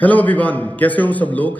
Hello everyone, कैसे हो सब लोग।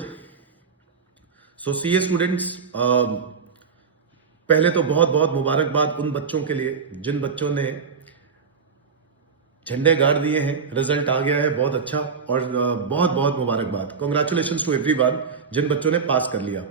सीए स्टूडेंट्स, पहले तो बहुत बहुत मुबारकबाद उन बच्चों के लिए जिन बच्चों ने झंडे गाड़ दिए हैं। रिजल्ट आ गया है बहुत अच्छा और बहुत बहुत मुबारकबाद, कॉन्ग्रेचुलेशन टू एवरीवन जिन बच्चों ने पास कर लिया।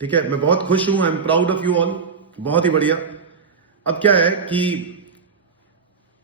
ठीक है, मैं बहुत खुश हूं, I am proud of you all, बहुत ही बढ़िया। अब क्या है कि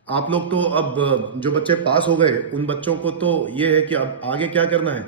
आप लोग तो अब जो बच्चे पास हो गए उन बच्चों को तो ये है कि अब आगे क्या करना है।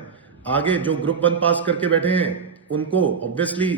आगे जो ग्रुप 1 पास करके बैठे हैं उनको ऑब्वियसली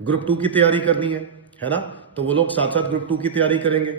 ग्रुप 2 की तैयारी करनी है ना। तो वो लोग साथ साथ ग्रुप 2 की तैयारी करेंगे।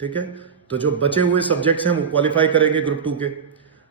ठीक है, तो जो बचे हुए सब्जेक्ट्स हैं वो क्वालिफाई करेंगे ग्रुप 2 के।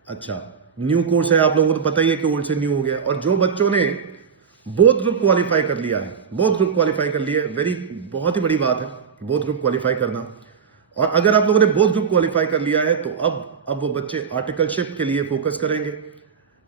अच्छा, न्यू कोर्स है, आप लोगों को तो पता ही है कि ओल्ड से न्यू हो गया। और जो बच्चों ने बोथ ग्रुप क्वालिफाई कर लिया है, बोथ ग्रुप क्वालिफाई कर लिया है, वेरी बहुत ही बड़ी बात है बोथ ग्रुप क्वालिफाई करना। और अगर आप लोगों ने बोथ ग्रुप क्वालिफाई कर लिया है तो अब वो बच्चे आर्टिकलशिप के लिए फोकस करेंगे।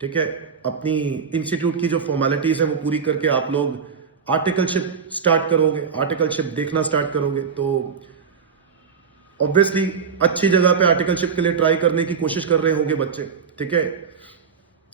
ठीक है, अपनी इंस्टीट्यूट की जो फॉर्मेलिटीज है वो पूरी करके आप लोग आर्टिकलशिप स्टार्ट करोगे, आर्टिकलशिप देखना स्टार्ट करोगे। तो ऑब्वियसली अच्छी जगह पे आर्टिकलशिप के लिए ट्राई करने की कोशिश कर रहे होंगे बच्चे। ठीक है,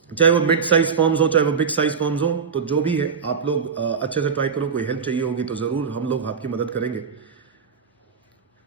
चाहे वो मिड साइज फॉर्म्स हो चाहे वो बिग साइज फॉर्म्स हो, तो जो भी है आप लोग अच्छे से ट्राई करो। कोई हेल्प चाहिए होगी तो जरूर हम लोग आपकी मदद करेंगे।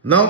नाउ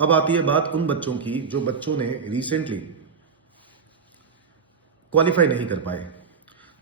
अब आती है बात उन बच्चों की जो बच्चों ने रिसेंटली क्वालिफाई नहीं कर पाए।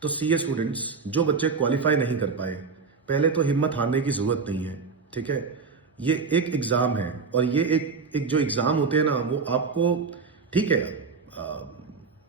तो सीए स्टूडेंट्स, जो बच्चे क्वालिफाई नहीं कर पाए, पहले तो हिम्मत हारने की जरूरत नहीं है। ठीक है, ये एक एग्जाम है और ये एक जो एग्जाम होते हैं ना वो आपको, ठीक है,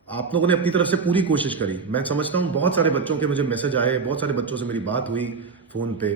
आप लोगों ने अपनी तरफ से पूरी कोशिश करी। मैं समझता हूं बहुत सारे बच्चों के मुझे मैसेज आए, बहुत सारे बच्चों से मेरी बात हुई फोन पे,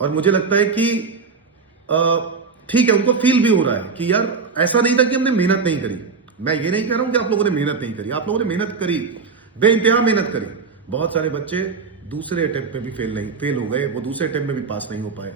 और मुझे लगता है कि ठीक है, उनको फील भी हो रहा है कि यार ऐसा नहीं था कि हमने मेहनत नहीं करी। मैं ये नहीं कह रहा हूं कि आप लोगों ने मेहनत नहीं करी, आप लोगों ने मेहनत करी, बेइंतहा मेहनत करी। बहुत सारे बच्चे दूसरे अटेम्प्ट में भी फेल हो गए, वो दूसरे अटेम्प्ट में भी पास नहीं हो पाए।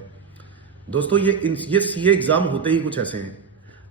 दोस्तों, ये सीए एग्जाम होते ही कुछ ऐसे हैं।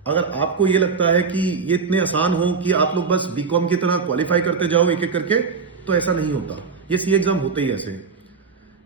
अगर आपको ये लगता है कि ये इतने आसान हो कि आप लोग बस बीकॉम की तरह क्वालिफाई करते जाओ एक एक करके, तो ऐसा नहीं होता। ये सीए एग्जाम होते ही ऐसे हैं।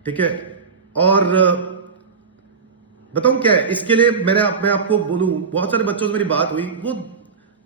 ठीक है, और बताऊं क्या है इसके लिए मैं आपको बोलूं, बहुत सारे बच्चों से मेरी बात हुई, वो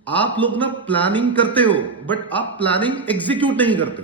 आप लोग ना प्लानिंग करते हो बट आप प्लानिंग एग्जीक्यूट नहीं करते।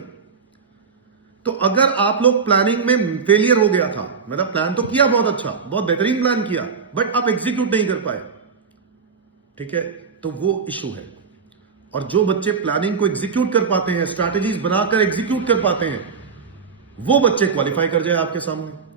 तो अगर आप लोग प्लानिंग में फेलियर हो गया था, मतलब प्लान तो किया बहुत अच्छा, बहुत बेहतरीन प्लान किया, बट आप एग्जीक्यूट नहीं कर पाए, ठीक है, तो वो इशू है। और जो बच्चे प्लानिंग को एग्जीक्यूट कर पाते हैं, स्ट्रैटेजीज बनाकर एग्जीक्यूट कर पाते हैं, वो बच्चे क्वालिफाई कर जाए आपके सामने।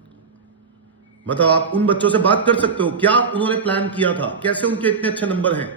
मतलब आप उन बच्चों से बात कर सकते हो, क्या उन्होंने प्लान किया था, कैसे उनके इतने अच्छे नंबर हैं।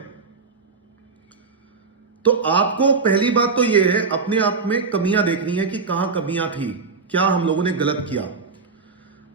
तो आपको पहली बात तो यह है अपने आप में कमियां देखनी है कि कहां कमियां थी, क्या हम लोगों ने गलत किया।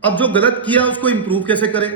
अब जो गलत किया उसको इंप्रूव कैसे करें,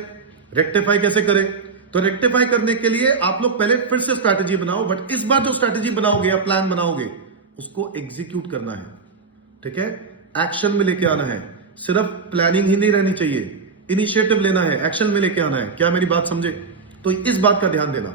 रेक्टिफाई कैसे करें। तो रेक्टिफाई करने के लिए आप लोग पहले फिर से स्ट्रैटेजी बनाओ, बट इस बार जो स्ट्रैटेजी बनाओगे या प्लान बनाओगे उसको एग्जीक्यूट करना है। ठीक है, एक्शन में लेके आना है। सिर्फ प्लानिंग ही नहीं रहनी चाहिए, इनिशिएटिव लेना है, एक्शन में लेके आना है। क्या मेरी बात समझे? तो इस बात का ध्यान देना।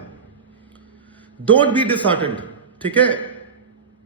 Don't be disheartened. ठीक है,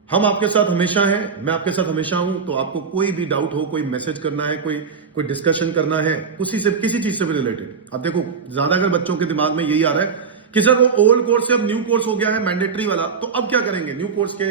हम आपके साथ हमेशा हैं, मैं आपके साथ हमेशा हूं। तो आपको कोई भी डाउट हो, कोई मैसेज करना है, कोई डिस्कशन करना है किसी चीज से भी रिलेटेड। अब देखो, ज्यादा अगर बच्चों के दिमाग में यही आ रहा है कि सर वो ओल्ड कोर्स से अब न्यू कोर्स हो गया है मैंडेटरी वाला, तो अब क्या करेंगे, न्यू कोर्स के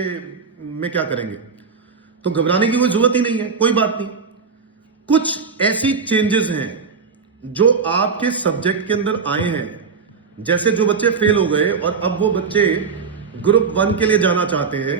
में क्या करेंगे, तो घबराने की कोई जरूरत ही नहीं है। कोई बात नहीं, कुछ ऐसी चेंजेस हैं जो आपके सब्जेक्ट के अंदर आए हैं। जैसे जो बच्चे फेल हो गए और अब वो बच्चे ग्रुप 1 के लिए जाना चाहते हैं,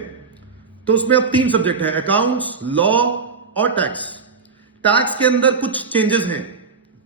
तो उसमें अब 3 सब्जेक्ट हैं, अकाउंट्स, लॉ और टैक्स। टैक्स के अंदर कुछ चेंजेस हैं,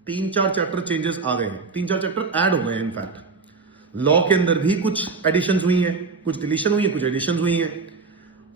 3-4 चैप्टर चेंजेस आ गए हैं, 3-4 चैप्टर ऐड हो गए हैं। इनफैक्ट लॉ के अंदर भी कुछ एडिशंस हुई हैं, कुछ डिलीशन हुई है, कुछ एडिशंस हुई हैं,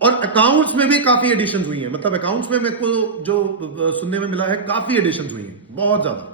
और अकाउंट्स में भी काफी एडिशंस हुई हैं। मतलब अकाउंट्स में मेरे को जो सुनने में मिला है काफी एडिशंस हुई हैं, बहुत ज्यादा।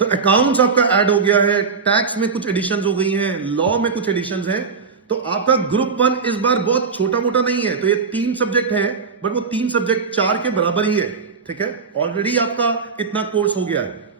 तो अकाउंट्स आपका ऐड हो गया है, टैक्स में कुछ एडिशंस हो गई हैं, लॉ में कुछ एडिशंस हैं। तो आपका ग्रुप 1 इस बार बहुत छोटा मोटा नहीं है। तो ये 3 सब्जेक्ट है, बट वो 3 सब्जेक्ट 4 के बराबर ही है। ठीक है, ऑलरेडी आपका इतना कोर्स हो गया है।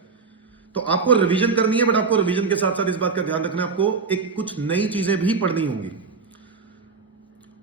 तो आपको रिवीजन करनी है, बट आपको रिवीजन के साथ साथ इस बात का ध्यान रखना है, आपको एक कुछ नई चीजें भी पढ़नी होंगी।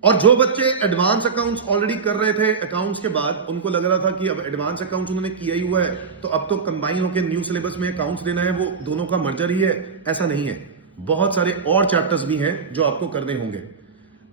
और जो बच्चे एडवांस अकाउंट्स ऑलरेडी कर रहे थे अकाउंट्स के बाद, उनको लग रहा था कि अब एडवांस अकाउंट्स उन्होंने किया ही हुआ है, तो अब तो कंबाइन होकर न्यू सिलेबस में अकाउंट्स देना है, वो दोनों का मर्जर ही है। ऐसा नहीं है, बहुत सारे और चैप्टर्स भी हैं जो आपको करने होंगे।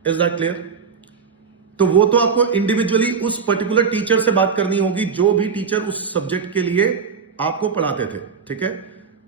Is that clear? तो वो तो आपको इंडिविजुअली उस पर्टिकुलर टीचर से बात करनी होगी, जो भी टीचर उस सब्जेक्ट के लिए आपको पढ़ाते थे। ठीक है,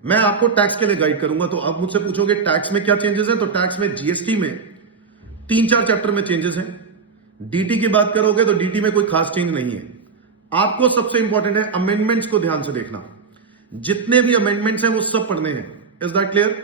मैं आपको टैक्स के लिए गाइड करूंगा। तो आप मुझसे पूछोगे टैक्स में क्या चेंजेस हैं, तो टैक्स में जीएसटी में 3-4 चैप्टर में चेंजेस हैं। डीटी की बात करोगे तो डीटी में कोई खास चेंज नहीं है। आपको सबसे इंपॉर्टेंट है अमेंडमेंट्स को ध्यान से देखना। जितने भी अमेंडमेंट्स हैं वो सब पढ़ने हैं। Is that clear?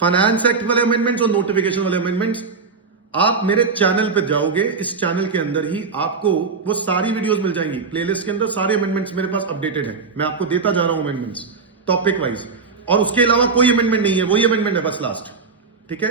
Finance act वाले अमेंडमेंट्स और नोटिफिकेशन वाले अमेंडमेंट्स आप मेरे चैनल पे जाओगे, इस चैनल के अंदर ही आपको वो सारी वीडियोस मिल जाएंगी। प्लेलिस्ट के अंदर सारे अमेंडमेंट्स मेरे पास अपडेटेड है। मैं आपको देता जा रहा हूं अमेंडमेंट्स टॉपिक वाइज, और उसके अलावा कोई अमेंडमेंट नहीं है, वही अमेंडमेंट है बस लास्ट। ठीक है,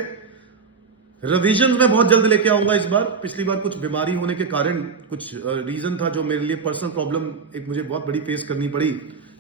रिवीजन में बहुत जल्द लेके आऊंगा इस बार। पिछली बार कुछ बीमारी होने के कारण, कुछ रीजन था जो मेरे लिए पर्सनल प्रॉब्लम एक मुझे बहुत बड़ी फेस करनी पड़ी,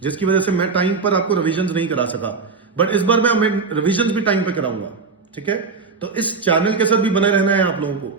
जिसकी वजह से मैं टाइम पर आपको रिवीजन नहीं करा सका। बट इस बार मैं रिवीजन भी टाइम पे कराऊंगा। ठीक है, तो इस चैनल के साथ भी बने रहना है आप लोगों को।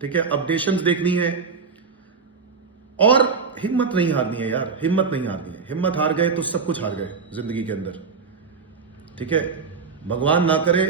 ठीक है, अपडेशंस देखनी है और हिम्मत नहीं हारनी है यार, हिम्मत नहीं हारनी है। हिम्मत हार गए तो सब कुछ हार गए जिंदगी के अंदर। ठीक है, भगवान ना करे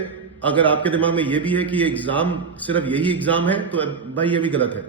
अगर आपके दिमाग में ये भी है कि एग्जाम सिर्फ यही एग्जाम है, तो भाई ये भी गलत है।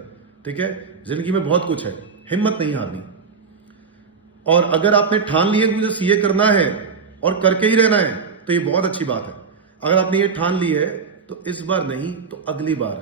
ठीक है, जिंदगी में बहुत कुछ है, हिम्मत नहीं हारनी। और अगर आपने ठान लिया कि मुझे सीए करना है और करके ही रहना है, तो ये बहुत अच्छी बात है। अगर आपने ये ठान ली है तो इस बार नहीं तो अगली बार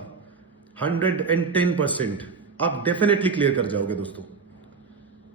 110% आप डेफिनेटली क्लियर कर जाओगे दोस्तों।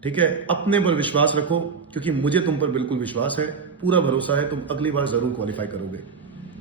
ठीक है, अपने पर विश्वास रखो, क्योंकि मुझे तुम पर बिल्कुल विश्वास है, पूरा भरोसा है, तुम अगली बार जरूर क्वालिफाई करोगे।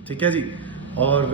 ठीक है जी, और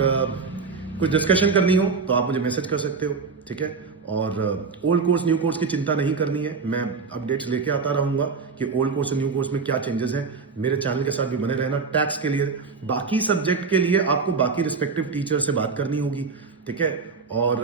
कुछ डिस्कशन करनी हो तो आप मुझे मैसेज कर सकते हो। ठीक है, और ओल्ड कोर्स न्यू कोर्स की चिंता नहीं करनी है। मैं अपडेट्स लेके आता रहूंगा कि ओल्ड कोर्स और न्यू कोर्स में क्या चेंजेस हैं। मेरे चैनल के साथ भी बने रहना। टैक्स के लिए, बाकी सब्जेक्ट के लिए आपको बाकी रिस्पेक्टिव टीचर से बात करनी होगी। ठीक है, और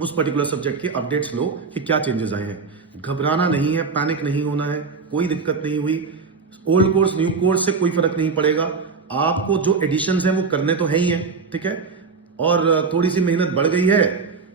उस पर्टिकुलर सब्जेक्ट के अपडेट्स लो कि क्या चेंजेस आए हैं। घबराना नहीं है, पैनिक नहीं होना है, कोई दिक्कत नहीं हुई। ओल्ड कोर्स न्यू कोर्स से कोई फर्क नहीं पड़ेगा। आपको जो एडिशंस हैं वो करने तो है ही है। ठीक है, और थोड़ी सी मेहनत बढ़ गई है,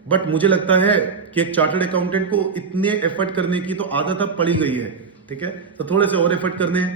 बट मुझे लगता है कि एक चार्टर्ड अकाउंटेंट को इतने एफर्ट करने की तो आदत अब पड़ी गई है। ठीक है, तो थोड़े से और एफर्ट करने हैं।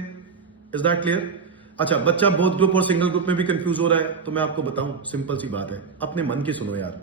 Is that clear? अच्छा, बच्चा बोथ ग्रुप और सिंगल ग्रुप में भी कंफ्यूज हो रहा है, तो मैं आपको बताऊं, सिंपल सी बात है, अपने मन की सुनो यार।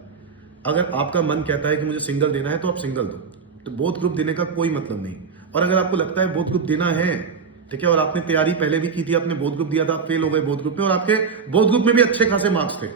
अगर आपका मन कहता है कि मुझे सिंगल देना है तो आप सिंगल दो, तो बोथ ग्रुप देने का कोई मतलब नहीं। और अगर आपको लगता है बोथ ग्रुप देना है, ठीक है, और आपने तैयारी पहले भी की थी, आपने बोथ ग्रुप दिया था, फेल हो गए बोथ ग्रुप में, और आपके बोथ ग्रुप में भी अच्छे खासे मार्क्स थे।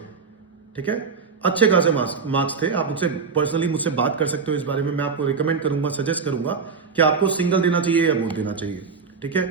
ठीक है, अच्छे खासे मार्क्स थे। आप मुझसे पर्सनली मुझसे बात कर सकते हो इस बारे में। मैं आपको रिकमेंड करूंगा, सजेस्ट करूंगा कि आपको सिंगल देना चाहिए या बोथ देना चाहिए। ठीक है,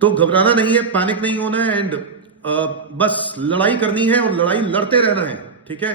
तो घबराना नहीं है, पैनिक नहीं होना है, एंड बस लड़ाई करनी है और लड़ाई लड़ते रहना है। ठीक है,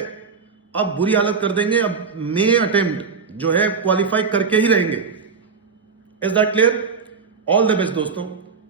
अब बुरी हालत कर देंगे, अब मे अटेम्प्ट जो है क्वालिफाई करके ही रहेंगे। Is that clear? All the best दोस्तों,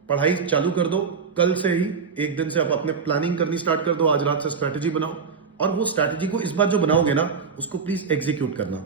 पढ़ाई चालू कर दो। कल से ही, एक दिन से आप अपने प्लानिंग करनी स्टार्ट कर दो। आज रात से स्ट्रैटेजी बनाओ, और वो स्ट्रैटेजी को इस बार जो बनाओगे ना, उसको प्लीज एग्जीक्यूट करना।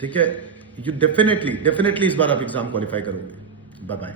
ठीक है, यू डेफिनेटली इस बार आप एग्जाम क्वालिफाई करोगे। Bye bye.